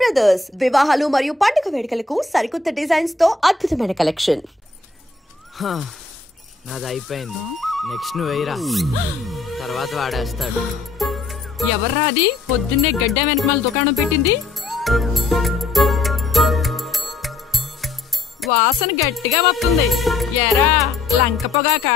Brothers వివాహాలు మరియు పండుగ వేడుకలకు సరికొత్త డిజైన్స్ తో అద్భుతమైన కలెక్షన్. నాది అయిపోయింది. నెక్స్ట్ నువ్వు వేయరా, తర్వాత వాడేస్తాడు. ఎవర్రా అది పొద్దున్నే గడ్డ వెనకమాల దుకాణం పెట్టింది? వాసన గట్టిగా వస్తుంది. ఎరా లంక పొగాక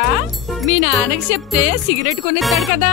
మీ నాన్నకి చెప్తే సిగరెట్ కొనిస్తాడు కదా.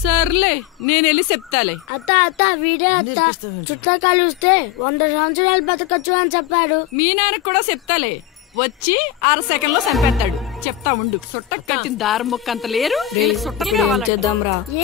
సర్లే నేను వెళ్ళి చెప్తాలే. అత్త వీడే అత్త చుట్టాలు చూస్తే 100 సంవత్సరాలు బతకచ్చు అని చెప్పాడు. మీ నాన్నకి కూడా చెప్తాలే, వచ్చి 6 సెకండ్లో చంపేస్తాడు. చెప్తా ఉండు. సుట్టకు కట్టిన దారం ముక్క అంత లేరు.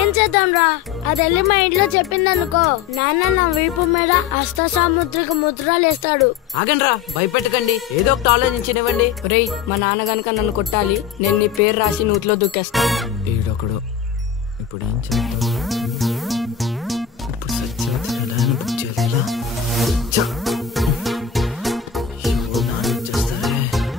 ఏం చేద్దాంరా? అది వెళ్ళి మా ఇంట్లో చెప్పిందనుకో, నాన్న నా వీపు మీద హస్త సాముద్రిక ముద్రలు వేస్తాడు. ఆగండ్రా, భయపెట్టకండి, ఏదో ఒకటి ఆలోచించనివ్వండి. రేయ్, మా నాన్న గనక నన్ను కొట్టాలి, నేను నీ పేరు రాసి నూతిలో దూకేస్తాను. ఈడొకడు ఇప్పుడు ఏం చేద్దాం? ఇప్పుడు సత్యవతి ఎలా బుక్ చేయాలి?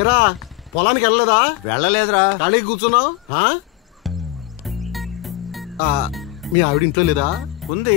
ఏరా పొలానికి వెళ్ళలేదా? వెళ్ళలేదురా. ఖాళీ కూర్చున్నావు? మీ ఆవిడ ఇంట్లో లేదా? ఉంది.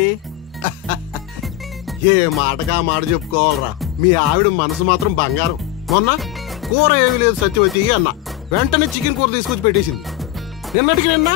ఏ మాటగా మాట చెప్పుకోవాలరా, మీ ఆవిడ మనసు మాత్రం బంగారం. మొన్న కూర ఏమీ లేదు సత్యవతి అన్న, వెంటనే చికెన్ కూర తీసుకొచ్చి పెట్టేసింది. నిన్నటికి నిన్న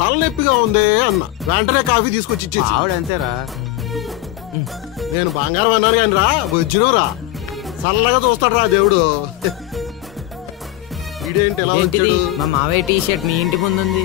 తలనొప్పిగా ఉంది అన్న, వెంటనే కాఫీ తీసుకొచ్చి ఇచ్చేసి. ఆవిడ అంతేరా. నేను బంగారం అన్నాను కానీ రా వచ్చినవు రా, చల్లగా చూస్తాడు రా దేవుడు. ఇదేంటి ఎలా వచ్చాడు? మా మావయ్య టీ షర్ట్ మీ ఇంటి ముందు ఉంది.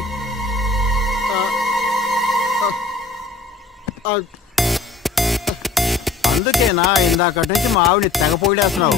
అందుకేనా ఇందాక నుంచి మా ఆవిడ తెగ పొగిడేస్తున్నావు?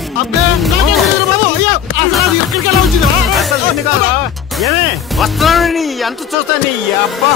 ఏమే వస్తున్నాను, ఎంత చూస్తా నీ అబ్బా.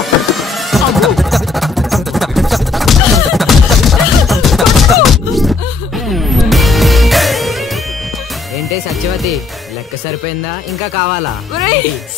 ఏంటే సత్యవతి, లెక్క సరిపోయిందా? ఇంకా కావాలా?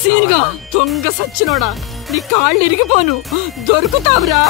సీన్గా దొంగ సచ్చినోడా, నీ కాళ్ళు ఇరిగిపోను, దొరుకుతావురా.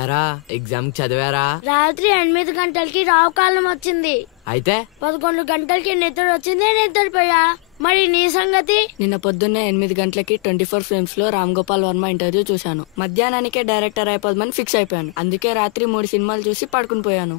ఎరా ఎగ్జామ్ చదివారా? రాత్రి 8 గంటలకి రావుకాలం వచ్చింది. అయితే 11 గంటలకి నిద్ర వచ్చింది, నిద్రపోయా. మరి నీ సంగతి? నిన్న పొద్దున్నే 8 గంటలకి 24 ఫిల్మ్స్ లో రామ్ గోపాల్ వర్మ ఇంటర్వ్యూ చూశాను. మధ్యాహ్నానికే డైరెక్టర్ అయిపోదామని ఫిక్స్ అయిపోయాను. అందుకే రాత్రి 3 సినిమాలు చూసి పడుకుని పోయాను.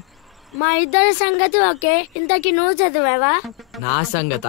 మా ఇద్దరి సంగతి ఓకే. ఇంతకి నువ్వు చదివావా? నా సంగత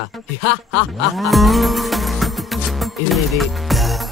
ఇది నీది,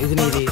ఇది నీది,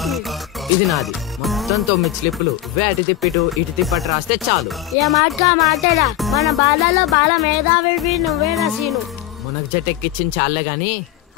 ఇది నాది. మొత్తం 9 స్లిప్పులు. అటు తిప్పిటు ఇటు తిప్పటి రాస్తే చాలు. ఏ మాట మాట్లాడా, మన బాలలో బాల మేధావి నువ్వే రసీను. మునగ చెట్టు ఎక్కిచ్చిన చాలే గాని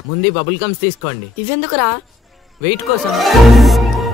ముందు బబుల్ గమ్స్ తీసుకోండి. ఇవెందుకురా? వెయిట్ కోసం.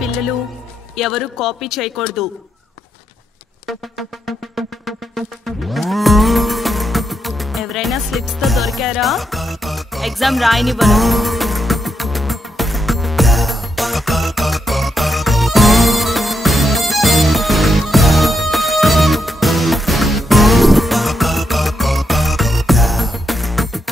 పిల్లలు ఎవరు కాపీ చేయకూడదు. ఎవరైనా స్లిప్స్ తో దొరికారా? ఎగ్జామ్ రాయనివ్వను.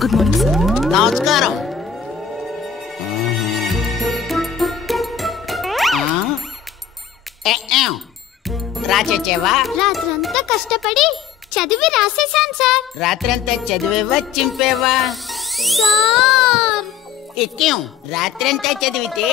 Good morning sir. నమస్కారం. రాచేవా? రాత్రంతా కష్టపడి చదివి రాసేసాను సార్. రాత్రంతా చదివేవా చింపేవా? సార్ ఎక్కేం రాత్రంతా చదివితే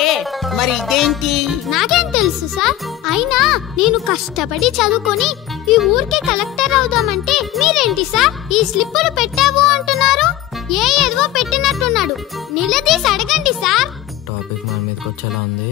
మరి ఇదేంటి? నాకేం తెలుసు సార్. అయినా నేను కష్టపడి చదువుకొని ఈ ఊరికి కలెక్టర్ అవుదామంటే మీరేంటి సార్ ఈ స్లిప్పులు పెట్టావు అంటున్నారు? ఏదో పెట్టినట్టున్నాడు. నిలదీసి అడగండి సార్. టాపిక్ మన మీదకి వచ్చేలా ఉంది.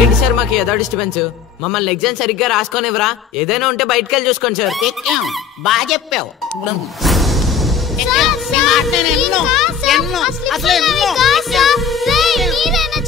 ఏంటి సార్ మాకు ఏదో డిస్టర్బెన్స్? మమ్మల్ని ఎగ్జామ్ సరిగ్గా రాసుకొనివ్వరా? ఏదైనా ఉంటే బయటకు వెళ్ళి చూసుకోండి సార్. ఎక్కేం బాగా చెప్పావు.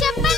చెప్పండి.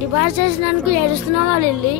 డిబార్ చేసినందుకు ఏడుస్తున్నావా లిల్లీ?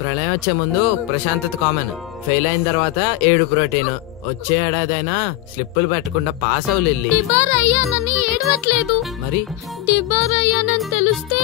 ప్రళయం వచ్చే ముందు ప్రశాంతత కామన్. ఫెయిల్ అయిన తర్వాత ఏడు ప్రోటీన్. వచ్చే ఏడాదైనా స్లిప్పులు పెట్టకుండా పాస్ అవ్వు లిల్లీ. డిబార్ అయ్యానని ఏడవట్లేదు. మరి డిబార్ అయ్యానని తెలిస్తే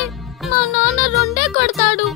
మా నాన్న 2 కొడతాడు.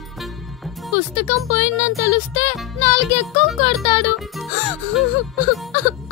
పుస్తకం పోయిందని తెలిస్తే 4 ఎక్కువ కొడతాడు.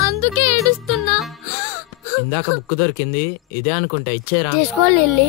అందుకే ఏడుస్తున్నా. ఇందాక బుక్ దొరికింది, ఇదే అనుకుంటా. ఇచ్చేరా? తీసుకో Lilly.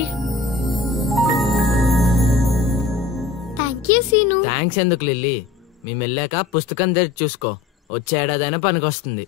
Thank you Seenu. Thanks ఎందుకు లిల్లీ? మేము వెళ్ళాక పుస్తకం తెరిచి చూసుకో. వచ్చే ఏడాదైనా పనికొస్తుంది.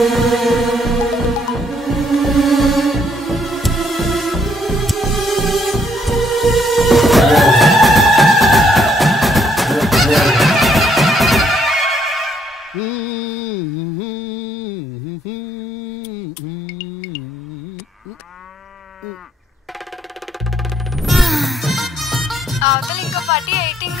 అవతల ఇంకో పార్టీ ఎయిటింగ్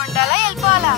ఉండాలా వెళ్ళిపోవాలా?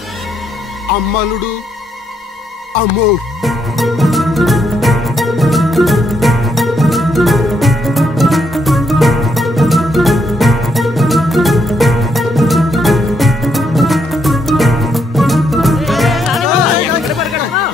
అమ్మలుడు అమ్మో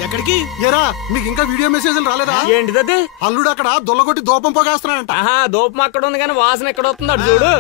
ఎక్కడికి? ఏరా మీకు ఇంకా వీడియో మెసేజ్లు రాలేదా? ఏంటిది? అల్లుడు అక్కడ దొల్లగొట్టి దూపం పోగేస్తున్నాడంట. దూపం అక్కడ ఉంది కానీ వాసన ఎక్కడ వస్తుంది అటు చూడు.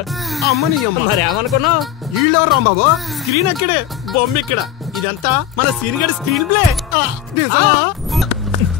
అమ్మని అమ్మ మరి ఏమనుకున్నావు? వీళ్ళెవరు రాంబాబు? స్క్రీన్ అక్కడే, బొమ్మ ఇక్కడ. ఇదంతా మన సీన్ గడి స్క్రీన్ ప్లే.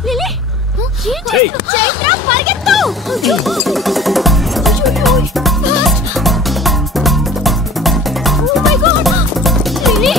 లిల్లీ చైత్ర పరిగెత్తు. ఓ మై గాడ్ లిల్లీ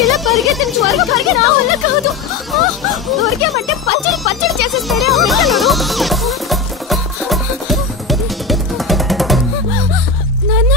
ఇలా పరిగెత్తించి వరకు పరిగె నా వల్ల కాదు. దొరికామంటే పచ్చడి పచ్చడి చేసేస్తాడే ఆ పిల్లలు. నాన్న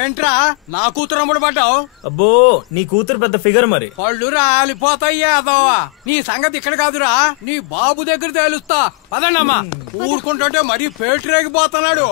ఏంట్రా నా కూతురు అమ్ముడు పడ్డావు? అబ్బో నీ కూతురు పెద్ద ఫిగర్ మరి. పళ్ళు రాలిపోతాయ్యా అదోవా. నీ సంగతి ఇక్కడ కాదురా, నీ బాబు దగ్గర తేలుస్తా. పదండమ్మా. ఊరుకుంటుంటే మరీ పేటరేగిపోతున్నాడు.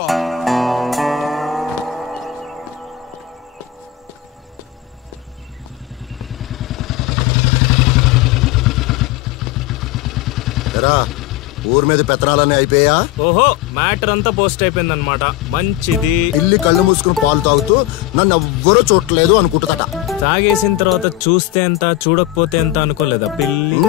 ఊరి మీద పెత్తనాలన్నీ అయిపోయా? ఓహో మ్యాటర్ అంతా పోస్ట్ అయిపోయింది అనమాట. మంచిది. ఇల్లి కళ్ళు మూసుకుని పాలు తాగుతూ నన్ను ఎవ్వరూ చూడలేదు అనుకుంటుందట. తాగేసిన తర్వాత చూస్తే ఎంత చూడకపోతే ఎంత అనుకోలేదా పిల్లి?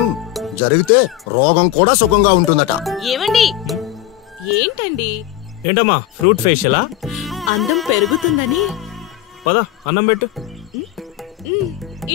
జరిగితే రోగం కూడా సుఖంగా ఉంటుందట. ఏమండి ఏంటండి ఏంటమ్మా ఫ్రూట్ ఫేషియలా? అందం పెరుగుతుందని. పద అన్నం పెట్టు.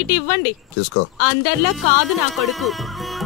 ఇటు ఇవ్వండి. తీసుకో. అందరిలా కాదు నా కొడుకు.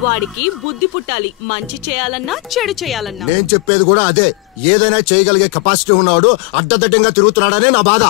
వాడికి బుద్ధి పుట్టాలి, మంచి చేయాలన్నా చెడు చేయాలన్నా. నేను చెప్పేది కూడా అదే. ఏదైనా చేయగలిగే కెపాసిటీ ఉన్నవాడు అడ్డదడ్డంగా తిరుగుతున్నాడనే నా బాధ.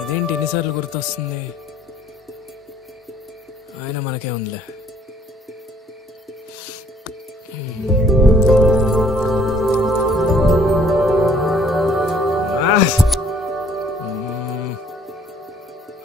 ఇదేంటి ఎన్నిసార్లు గుర్తొస్తుంది? ఆయన మనకే ఉందిలే.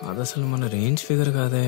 అది అసలు మన రేంజ్ ఫిగర్ కాదే.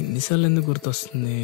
ఇన్నిసార్లు ఎందుకు గుర్తొస్తుంది?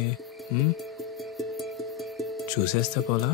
చూసేస్తే పోలా.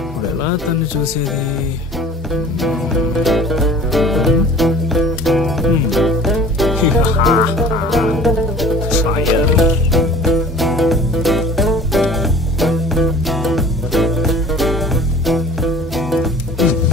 ఇప్పుడు ఎలా తను చూసేది?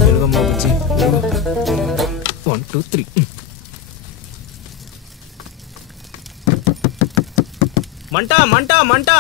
ఎరుగమ్మా బుజ్జి. 1 2 3. మంట మంట మంట.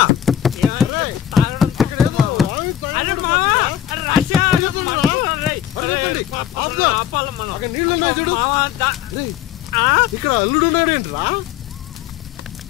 ఇక్కడ అల్లుడు ఉన్నాడేంట్రా?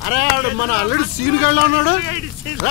అరే మన అల్లుడు సీన్ గళ్ళ ఉన్నాడు.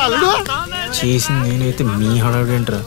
అల్లుడు చేసింది నేనైతే మీ హడావిడేంట్రా?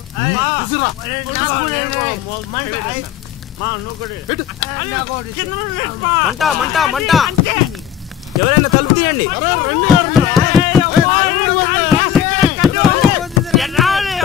మంట మంట మంట. ఎవరైనా తలుపు తీయండి.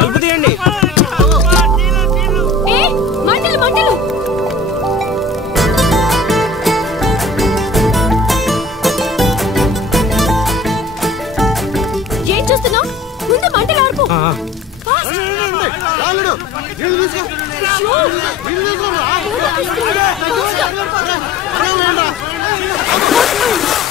తలుపు తీయండి. మంటలు మంటలు. ఏం చూస్తున్నావు? ముందు మంటలు ఆర్పు.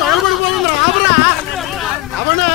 తగలబడిపోతుంది. రాబరా అవనే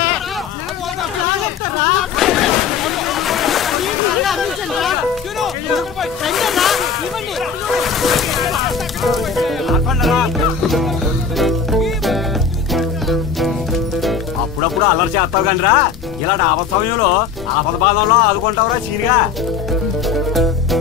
అప్పుడప్పుడు అల్లరి చేస్తావు కానీ రా, ఇలాంటి ఆపద సమయంలో ఆపద బాధంలో ఆదుకుంటావురా సీనిగా.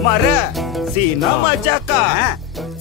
మరే సీనా మజాక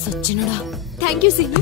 సచ్చినుడా. Thank you Seenu.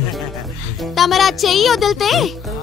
తమరా చెయ్యి వదిలితే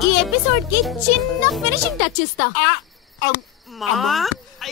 ఈ ఎపిసోడ్ కి చిన్న ఫినిషింగ్ టచ్ ఇస్తా.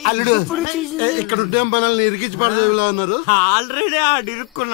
అల్లుడు ఇక్కడ ఉంటే మనల్ని ఇరికించి పడదేవిలా ఉన్నారు. ఆల్రెడీ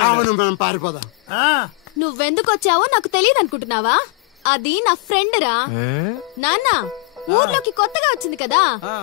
అవును మనం పారిపోదాం. నువ్వెందుకు వచ్చావో నాకు తెలియదు అనుకుంటున్నావా? అది నా ఫ్రెండ్ రా. నాన్న ఊర్లోకి కొత్తగా వచ్చింది కదా,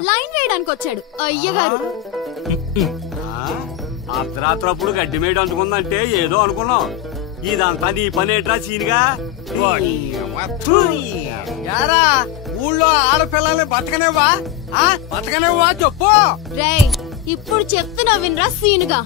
లైన్ వేయడానికి వచ్చాడు అయ్యగారు. అర్ధరాత్రప్పుడు గడ్డి మేడ అందుకుందంటే ఏదో అనుకున్నాం. ఇదంతా నీ పని ఏట్రా సీనిగా? యారా ఊళ్ళో ఆడపిల్లల్ని బతకనేవా? బతకనేవా చెప్పు. రేయ్ ఇప్పుడు చెప్తున్నా వినరా సీనుగా.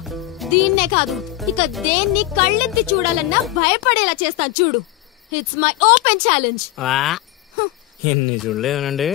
దీన్నే కాదు ఇక దేన్ని కళ్ళెత్తి చూడాలన్నా భయపడేలా చేస్తాను చూడు. It's my open challenge. ఎన్ని చూడలేనండి.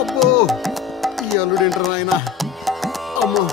అబ్బో ఈ అల్లుడు ఏంటారు ఆయన? అమ్మో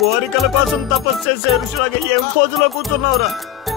కోరికల కోసం తపస్సు చేసే ఋషులాగా ఏం పోజులో కూర్చున్నావురా?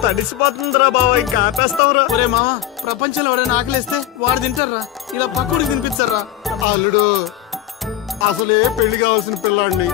తడిసిపోతుందిరా బావ, ఇంకా ఆపేస్తావురా. ఒరే మామ, ప్రపంచంలో ఎవరైనా ఆకలిస్తే వాడు తింటారా? ఇలా పక్కడికి తినిపించారా? అల్లుడు అసలే పెళ్లి కావాల్సిన పిల్లాడిని,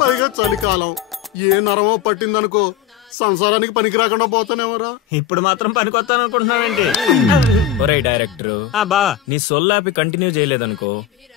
పైగా చలికాలం, ఏ నరమో పట్టిందనుకో సంసారానికి పనికి రాకుండా పోతానేమరా. ఇప్పుడు మాత్రం పనికొస్తాను అనుకుంటున్నావేంటి? ఒరే డైరెక్టర్, బా నీ సొల్లాపి కంటిన్యూ చేయలేదనుకో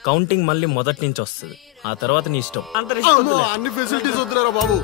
కౌంటింగ్ మళ్ళీ మొదటి నుంచి వస్తుంది. ఆ తర్వాత నీ ఇష్టం. అన్ని ఫెసిలిటీస్ వద్దులేరా బాబు.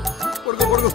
పడుకో పడుకో.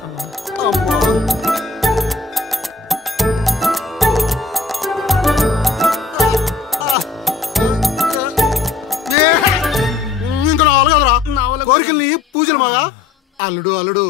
ఇంకా నాలుగు కదరా కోరికల్ని పూజలు మాగా. అల్లుడు అల్లుడు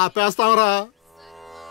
ఆపేస్తావరా.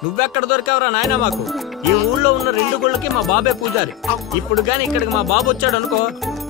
నువ్వెక్కడ దొరికావురా నాయనా మాకు? ఈ ఊళ్ళో ఉన్న 2 గుళ్ళకి మా బాబే పూజారి. ఇప్పుడు గాని ఇక్కడికి మా బాబు వచ్చాడు అనుకో,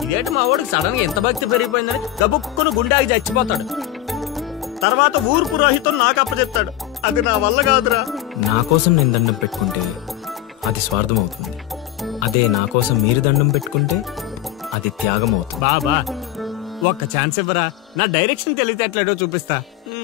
ఇదేంటి మా వాడికి సడన్ గా ఎంత భక్తి పెరిగిపోయిందని గబుక్కును గుండాకి చచ్చిపోతాడు. తర్వాత ఊరు పురోహితం నాకు అప్పచెప్తాడు. అది నా వల్ల కాదురా. నా కోసం నేను దండం పెట్టుకుంటే అది స్వార్థం అవుతుంది. అదే నా కోసం మీరు దండం పెట్టుకుంటే అది త్యాగం అవుతుంది. బాబా ఒక్క ఛాన్స్ ఇవ్వరా, నా డైరెక్షన్ తెలివితేటలేడో చూపిస్తా.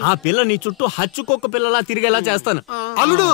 ఆ పిల్ల నీ చుట్టూ హచ్చుకొక్క పిల్లలా తిరిగేలా చేస్తాను. అల్లుడు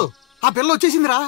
ఆ పిల్ల వచ్చేసిందిరా.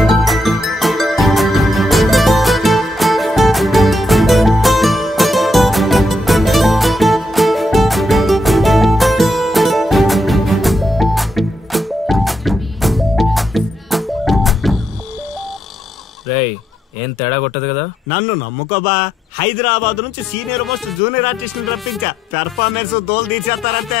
ఏం తేడా కొట్టదు కదా. నన్ను నమ్ముకోబా, హైదరాబాద్ నుంచి సీనియర్ మోస్ట్ జూనియర్ ఆర్టిస్ట్ రప్పించా. పెర్ఫార్మెన్స్ దోలు తీసేస్తారంతే.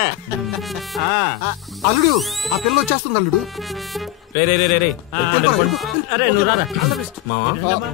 అల్లుడు ఆ పిల్ల వచ్చేస్తుంది అల్లుడు.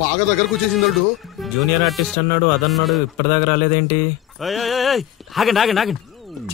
బాగా దగ్గరకు వచ్చేసింది అల్లుడు. జూనియర్ ఆర్టిస్ట్ అన్నాడు అదన్నాడు, ఇప్పటిదాకా రాలేదేంటి? ఆగండి ఆగండి ఆగండి,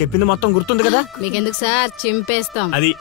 చెప్పింది మొత్తం గుర్తుంది కదా మీకెందుకు సార్, చింపేస్తాం. అది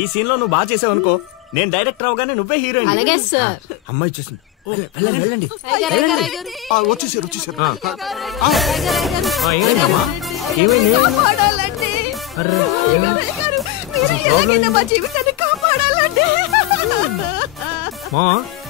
ఈ సీన్ లో నువ్వు బాగా చేసావు అనుకో, నేను డైరెక్టర్ అవగానే నువ్వే హీరోయిన్. అలాగే సార్. అమ్మాయి చూసింది, వెళ్ళండి. వచ్చేసారు వచ్చేసారు.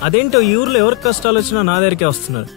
అదేంటో ఈ ఊర్లో ఎవరికి కష్టాలు వచ్చినా నా దగ్గరికే వస్తున్నారు.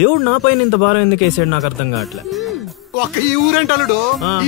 దేవుడు నా పైన ఇంత భారం ఎందుకు వేసాడు నాకు అర్థం కావట్లే. ఒక్క ఈ ఊరేంటి అల్లుడు,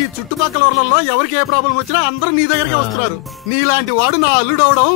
ఈ చుట్టుపక్కల ఊర్లలో ఎవరికి ఏ ప్రాబ్లం వచ్చినా అందరూ నీ దగ్గరికి వస్తున్నారు. నీలాంటి వాడు నా అల్లుడు అవడం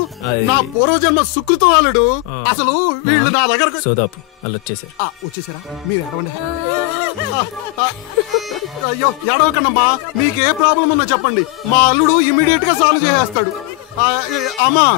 నా పూర్వజన్మ సుకృతం అల్లుడు. అసలు వీళ్ళు నా దగ్గర సోదాపు వాళ్ళు వచ్చేసారు. వచ్చేసారా? మీరు ఎడవండి. అయ్యో ఎడవకండమ్మా, మీకు ఏ ప్రాబ్లం ఉన్నా చెప్పండి, మా అల్లుడు ఇమీడియట్ గా సాల్వ్ చేసేస్తాడు. అమ్మా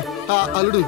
అల్లుడు,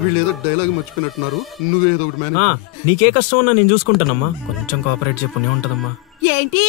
వీళ్ళు ఏదో డైలాగ్ మర్చిపోయినట్టున్నారు, నువ్వేదో ఒకటి మేనేజ్. నీకే కష్టం ఉన్నా నేను చూసుకుంటానమ్మా, కొంచెం కోఆపరేట్ చెప్పునే ఉంటదమ్మా. ఏంటి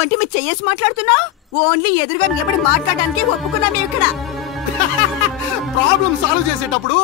ఒంటి మీద చెయ్యేసి మాట్లాడుతున్నావు? ఓన్లీ ఎదురుగా నిలబడి మాట్లాడడానికి ఒప్పుకున్నాం ఇక్కడ. ప్రాబ్లం సాల్వ్ చేసేటప్పుడు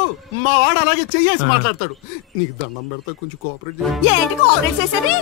మా వాడు అలాగే చెయ్యేసి మాట్లాడతాడు. నీకు దండం పెడతా, కొంచెం కోఆపరేట్ ఏంటి కోఆపరేట్ చేసేది?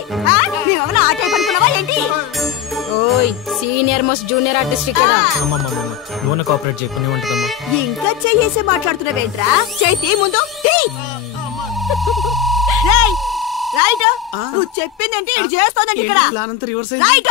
మేమేమైనా ఆ టైప్ అనుకున్నావా ఏంటి? ఓయ్ సీనియర్ మోస్ట్ జూనియర్ ఆర్టిస్ట్ ఇక్కడ. నువ్వు కోఆపరేట్ చెప్పునే ఉంటదమ్మా. ఇంకా చెయ్యేసి మాట్లాడుతున్నావేంట్రా? చేతి ముందు రైట్. నువ్వు చెప్పిందంటే ఇది చేస్తానండి ఇక్కడ. రైట్.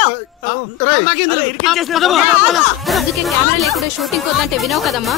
అందుకే కెమెరా లేకుండా షూటింగ్ వద్దంటే వినవు కదమ్మా.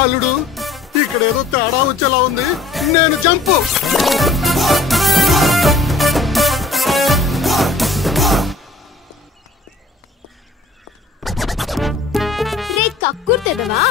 అల్లుడు ఇక్కడ ఏదో తేడా వచ్చేలా ఉంది, నేను జంపు. రే కక్కుర్తెదవా,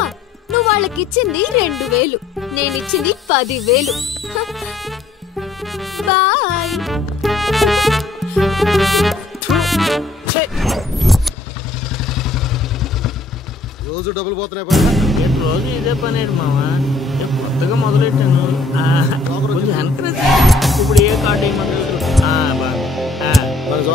నువ్వు వాళ్ళకిచ్చింది 2000, నేనిచ్చింది 10,000. బాయ్. రోజు డబ్బులు పోతున్నాయి. రోజు ఇదే పని మావా, కొత్తగా మొదలెట్టాను. ఇప్పుడు ఏ కార్డు ఇది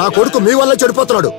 నా కొడుకు మీ వల్ల చెడిపోతున్నాడు.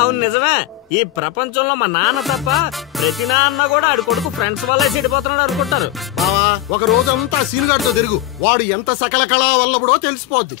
అవును నిజమే, ఈ ప్రపంచంలో మా నాన్న తప్ప ప్రతి నాన్న కూడా ఆడి కొడుకు ఫ్రెండ్స్ వల్లే చెడిపోతున్నాడు అనుకుంటారు. బావా ఒక రోజంతా సీన్ గారితో తిరుగు, వాడు ఎంత సకల కళా వల్లబడో తెలిసిపోద్ది.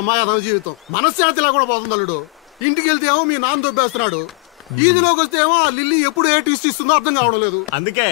అమ్మాయి అదవ జీవితం మనశ్శాంతిలా కూడా పోతుంది అల్లుడు. ఇంటికి వెళ్తే ఏమో మీ నాన్న దొబ్బేస్తున్నాడు, ఈదిలోకి వస్తే ఏమో ఆ లిల్లీ ఎప్పుడు ఏ ట్విస్ట్ ఇస్తుందో అర్థం కావడం లేదు. అందుకే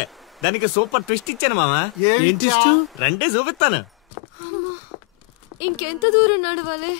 దానికి సూపర్ ట్విస్ట్ ఇచ్చాను మామా. రండి చూపిస్తాను. ఇంకెంత దూరం నడవాలి,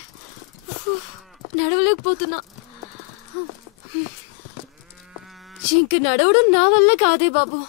నడవలేకపోతున్నా. ఇంక నడవడం నా వల్ల కాదే బాబు.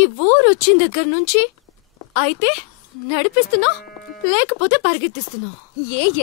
ఈ ఊరు వచ్చిన దగ్గర నుంచి అయితే నడిపిస్తున్నా లేకపోతే పరిగెత్తిస్తున్నావు.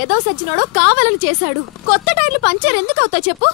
ఏదో సచ్చినాడో కావాలని చేశాడు. కొత్త టైర్లు పంచర్ ఎందుకు అవుతా చెప్పు.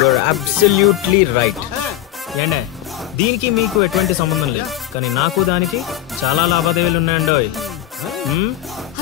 You're absolutely right. ఏండే దీనికి మీకు ఎటువంటి సంబంధం లేదు, కానీ నాకు దానికి చాలా లావాదేవీలు ఉన్నాయండోయ్.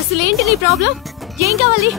అసలేంటి నీ ప్రాబ్లం? ఏం కావాలి?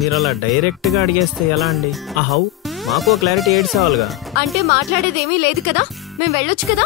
మీరు అలా డైరెక్ట్ గా అడిగేస్తే ఎలా అండి? హౌ మాకు క్లారిటీ ఏడ్చేవాళ్ళుగా. అంటే మాట్లాడేదేమీ లేదు కదా, మేము వెళ్ళొచ్చు కదా.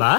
బా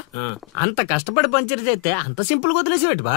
అంత కష్టపడి పంచర్ చేస్తే అంత సింపుల్ గా వదిలేసేవాటి బా.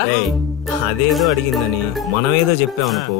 అదేదో అడిగిందని మనం ఏదో చెప్పామనుకో,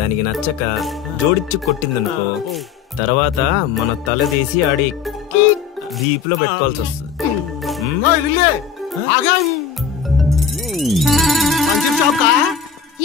దానికి నచ్చక జోడిచ్చి కొట్టిందనుకో, తర్వాత మన తల తీసి ఆడి దీపులో పెట్టుకోవాల్సి వస్తుంది.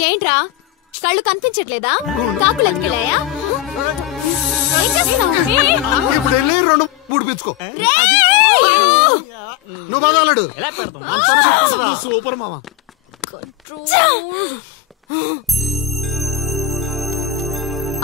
ఏంట్రా కళ్ళు కనిపించట్లేదా? కాకులు ఎత్తుకెళ్ళాయా? ఇప్పుడు వెళ్ళి 2-3 పిచ్చుకో. నువ్వు బాగాడు సూపర్ మామ.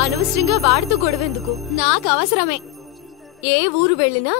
అనవసరంగా వాడితో గొడవెందుకు? నాకు అవసరమే. ఏ ఊరు వెళ్ళినా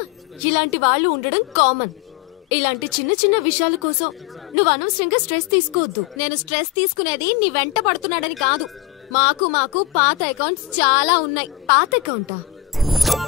ఇలాంటి వాళ్ళు ఉండడం కామన్. ఇలాంటి చిన్న చిన్న విషయాల కోసం నువ్వు అనవసరంగా స్ట్రెస్ తీసుకోవద్దు. నేను స్ట్రెస్ తీసుకునేది నీ వెంట పడుతున్నాడని కాదు. మాకు పాత అకౌంట్స్ చాలా ఉన్నాయి. పాత అకౌంటా?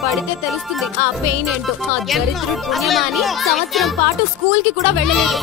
పడితే తెలుస్తుంది ఆ పెయిన్ ఏంటో. ఆ దరిద్రుడు పుణ్యమాని సంవత్సరం పాటు స్కూల్ కి కూడా వెళ్ళలేదు.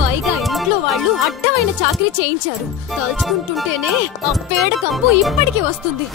పైగా ఇంట్లో వాళ్ళు అడ్డమైన చాకరీ చేయించారు. తలుచుకుంటుంటేనే ఆ పేడ కంపు ఇప్పటికీ వస్తుంది.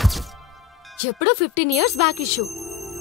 ఎప్పుడో 15 years బ్యాక్ ఇష్యూ.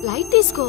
లైట్ తీసుకో.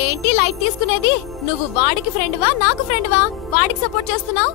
ఏంటి లైట్ తీసుకునేది? నువ్వు వాడికి ఫ్రెండ్వా నాకు ఫ్రెండ్వా? వాడికి సపోర్ట్ చేస్తున్నావు?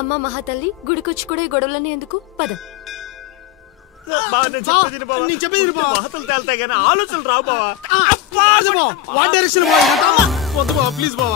అమ్మ మహాతల్లి గుడికొచ్చి కూడా ఈ గొడవలన్నీ ఎందుకు? పద. ఆలోచనలు రావు బావా.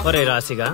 ఒరే రాశిగా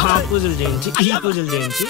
ఆ పూజలు చేయించి ఈ పూజలు చేయించి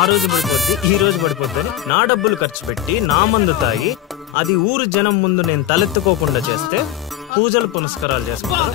ఆ రోజు పడిపోద్ది ఈ రోజు పడిపోద్ది అని నా డబ్బులు ఖర్చు పెట్టి నా మందు తాగి అది ఊరు జనం ముందు నేను తలెత్తుకోకుండా చేస్తే పూజలు పునస్కారాలు చేసుకుంటారు.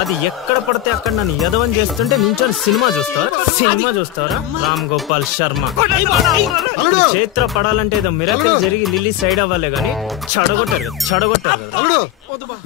అది ఎక్కడ పడితే అక్కడ నన్ను యదవం చేస్తుంటే నించొని సినిమా చూస్తారా? రామ్ గోపాల్ శర్మ చైత్ర పడాలంటే ఏదో మిరాకిల్ జరిగి లిల్లీ సైడ్ అవ్వాలే గాని చెడగొట్టారు కదా.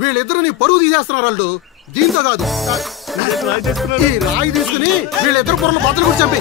వీళ్ళిద్దరు నీ పరువు తీసేస్తున్నారు. వాళ్ళు దీంతో కాదు, ఈ రాయి తీసుకుని వీళ్ళిద్దరు పొరలు బద్దలు కూడా చంపి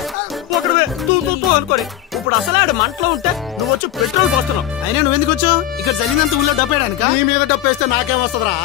అనుకోని ఇప్పుడు అసలు ఆడు మంటలో ఉంటే నువ్వు వచ్చి పెట్రోల్ పోస్తున్నావు. అయినా నువ్వు ఎందుకు వచ్చావు? ఇక్కడ జరిగినంత ఊళ్ళో డబ్బేయడానికి. నీ మీద డబ్బేస్తే నాకేం వస్తుందిరా?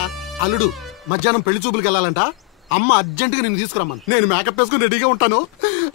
అల్లుడు మధ్యాహ్నం పెళ్లి చూపులకు వెళ్ళాలంట. అమ్మ అర్జెంట్ గా నేను తీసుకురమ్మను. నేను మేకప్ వేసుకుని రెడీగా ఉంటాను.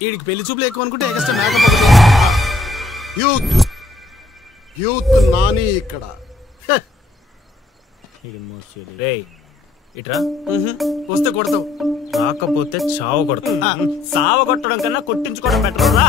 వీడికి పెళ్లి చూపులు ఎక్కువ అనుకుంటే ఎక్స్ట్రా మేకప్. యూత్ నాని ఇక్కడ. ఇట్రా వస్తే కొడతావు, రాకపోతే చావ కొడతావు. సావ కొట్టడం కన్నా కొట్టించుకోవడం బెటర్ రా.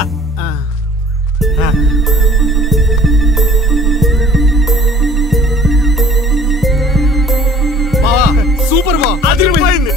సూపర్ బా, అదిరిపోయింది.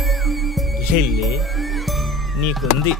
నీకుంది.